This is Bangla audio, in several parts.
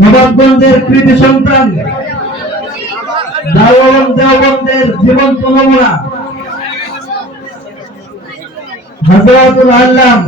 নবাবগঞ্জের কৃতি সন্তান দেওবন্দের জীবন্ত নমুনা হযরতুল আল্লাম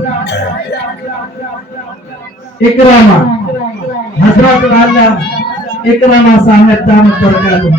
ইকরামা সাহেব দামত বরকাতুহু।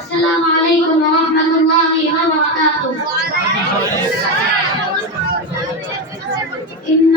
السلام عليكم ورحمة الله وبركاته. إن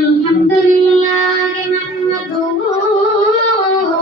الحمد لله نحمده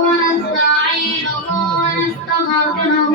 ونستعينه ونستغفره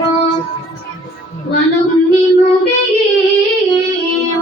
ونؤمن به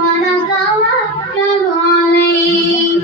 ونتوكل عليه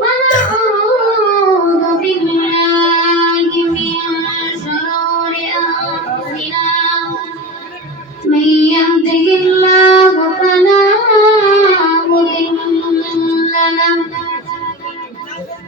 ونعوذ بالله من شرور أنفسنا من يهده الله فلا مضل له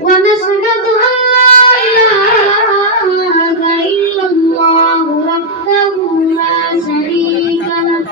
ونشهد أن لا إله إلا الله وحده لا شريك له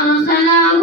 أرسله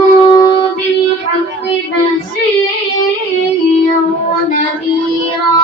بالحق بشيرا ونذيرا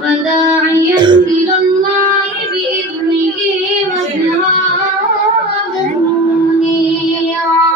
وداعيا إلى الله بإذنه وسراجا منيرا.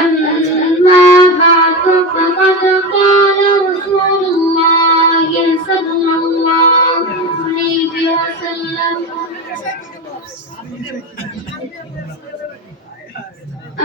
أما بعد فقد قال رسول الله صلى الله عليه وسلم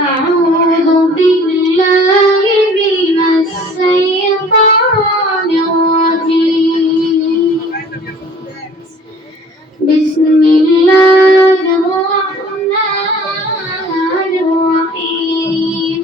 أعوذ بالله من الشيطان الرجيم. بسم الله الرحمن الرحيم.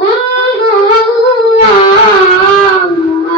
قل هو الله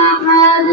أحد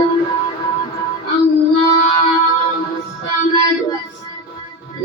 الله الصمد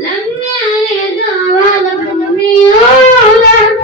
لم يلد ولم يولد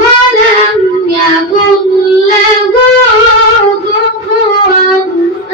ولم يكن له كفوا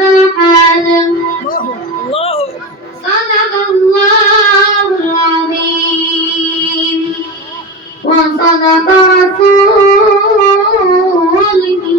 أحد. صدق الله العظيم وصدق رسوله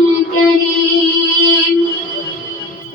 الكريم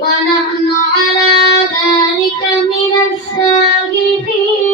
ونحن على ذلك من الشاهدين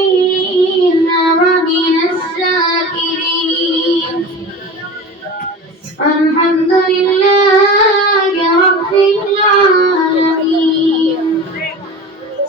ومن الشاكرين. الحمد لله رب العالمين.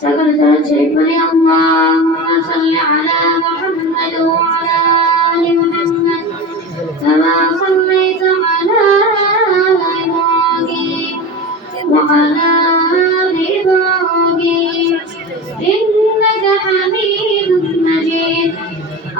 সকল শরীফ বলি আল্লাহুম্মা সাল্লি আলা মুহাম্মাদ ওয়া আলা আলি মুহাম্মাদ কামা সাল্লাইতা আলা ইব্রাহিম ওয়া আলা আলি ইব্রাহিম ইন্নাকা হামিদুম মাজিদ.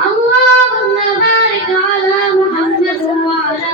اللهم بارك على محمد وعلى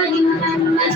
آل محمد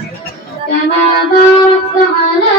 كما باركت على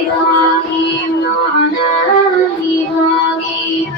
إبراهيم وعلى آل إبراهيم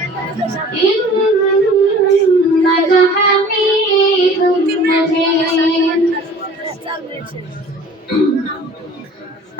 إنك حميد مجيد.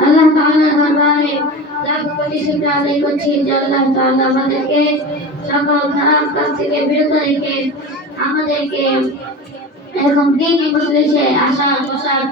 আল্লাহ তাআলার দরবারে লাখ কোটি শুকর আদায় করছি যে আল্লাহ তাআলা আমাদেরকে সকল খারাপ কাজ থেকে বিরত রেখে আমাদেরকে এরকম দিনই মজলিসে আসার বসার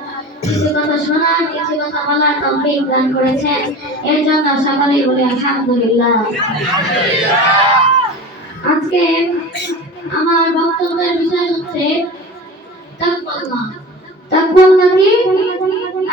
কিছু কথা শোনার কিছু কথা বলার তৌফিক দান করেছেন। এর জন্য সকলেই বলি আলহামদুলিল্লাহ। আজকে আমার বক্তব্যের বিষয় হচ্ছে তাকওয়া। তাকওয়া কি?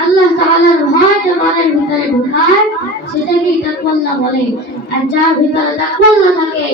আল্লাহ তাআলার ভয় যে মনের ভিতরে ঢোকায় সেটাকে তাকওয়া বলে। আর যার ভিতরে তাকওয়া থাকে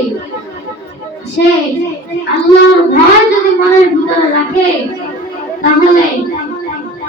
সে আল্লাহর ভয় যদি মনের ভিতরে রাখে তাহলে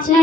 সে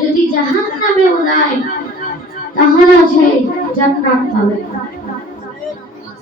যদি জাহান্নামেও যায় তাহলে সে জান্নাত পাবে।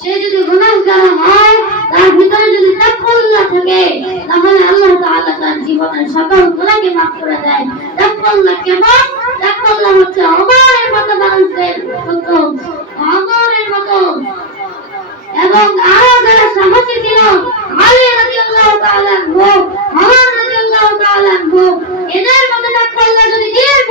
সে যদি গুনাহগার হয় তার ভিতরে যদি তাকওয়া থাকে তাহলে আল্লাহ তাআলা তার জীবনের সকল গুনাহকে মাফ করে দেয়। তাকওয়া কেমন? তাকওয়া হচ্ছে অমরের মতো মানুষদের মতো, অমরের মতো এবং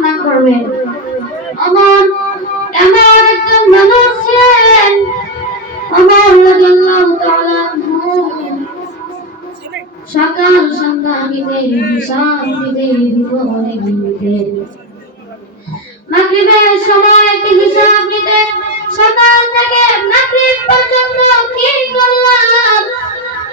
কান্না করবে। এমন একজন মানুষ ছিলেন ওমর রাদিয়াল্লাহু তাআলা আনহু। সকাল সন্ধ্যা নিজের হিসাব নিজের জীবনে নিতেন। মাগরিবের সময় একটি হিসাব নিতেন, সকাল থেকে মাগরিব পর্যন্ত কি করলাম,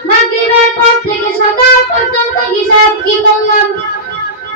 মাগরিবের পর থেকে সকাল পর্যন্ত হিসাব কি করলাম।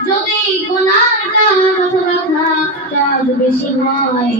যদি গুনাহটা অথবা খাতটা বেশি হয়,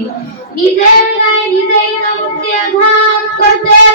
নিজের গায়ে নিজেই চাবুক দিয়ে আঘাত করতেন।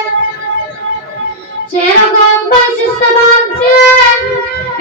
সেরকম বৈশিষ্ট্যবান ছিলেন।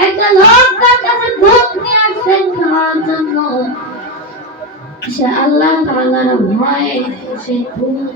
একটা লোক তার কাছে দুধ নিয়ে আসছেন খাওয়ার জন্য, সে আল্লাহ তাআলার ভয়ে সে দুধ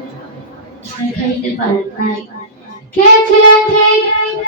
খাইতে পারেন নাই। খেয়েছিলেন ঠিক,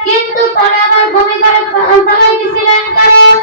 কিন্তু পরে আবার বমি করে ফেলাই দিয়েছিলেন, কারণ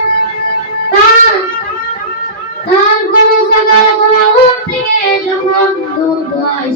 তার গরু ছাগল অথবা উট থেকে যখন দুধ দোয়ায়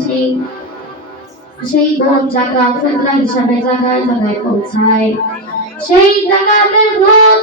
সেই দুধ জাকাত ফিতরা হিসাবে জায়গায় জায়গায় পৌঁছায়। সেই জাকাতের দুধ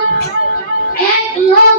এক লোক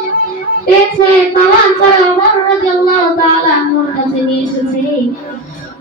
পেয়েছে, পাওয়ার পরে ওমর রাদিয়াল্লাহু তাআলা আনহুর কাছে নিয়ে এসেছে।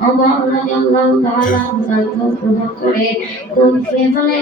ওমর রাদিয়াল্লাহু তাআলা আনহু তার দুধ গ্রহণ করে দুধ খেয়ে বলে,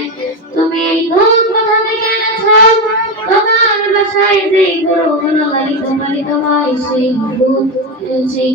তুমি এই দুধ কোথা থেকে এনেছো? তোমার বাসায় যে গরুগুলো লালিত হয় সেই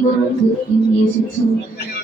গরুর দুধ নিয়ে এসেছো।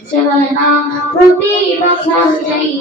সে বলে, না, প্রতি বছর যেই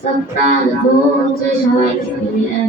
সপ্তাহ দুধ যে সবাইকে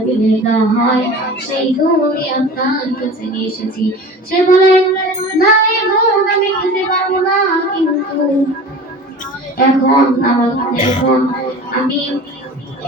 বিলিয়ে দেওয়া হয় সেই দুধই আপনার কাছে নিয়ে এসেছি। সে বলে, না, এই দুধ আমি খেতে পারবো না, কিন্তু এখন আমি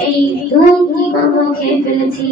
এই দুধ কি করবো, খেয়ে ফেলেছি,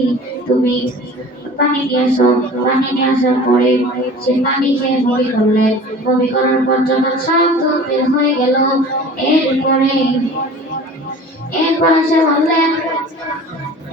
তুমি পানি নিয়ে আসো। পানি নিয়ে আসার পরে সে পানি খেয়ে বমি করলেন। বমি করার পর যখন সব দুধ বের হয়ে গেল, এরপরে সে বললেন,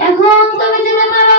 এখন তুমি যেতে পারো।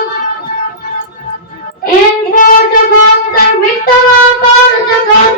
এরপর যখন তার মৃত্যু হওয়ার পর যখন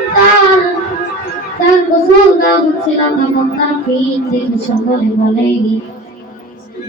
তার গোসল দেওয়া হচ্ছিল, তখন তার পিঠ থেকে সকলে বলে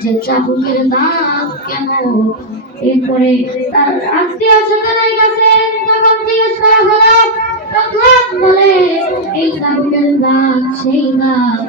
যে চাবুকের দাগ কেন? এরপরে তার আত্মীয় স্বজনের কাছে যখন জিজ্ঞেস করা হলো, তখন বলে, এই চাবুকের দাগ সেই দাগ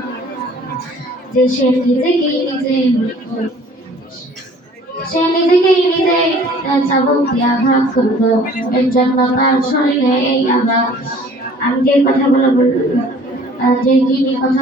যে সে নিজেকেই নিজে চাবুক দিয়ে আঘাত করতো, এর জন্য তার শরীরে এই আঘাত। আমি যে কথা বলে যে যিনি কথা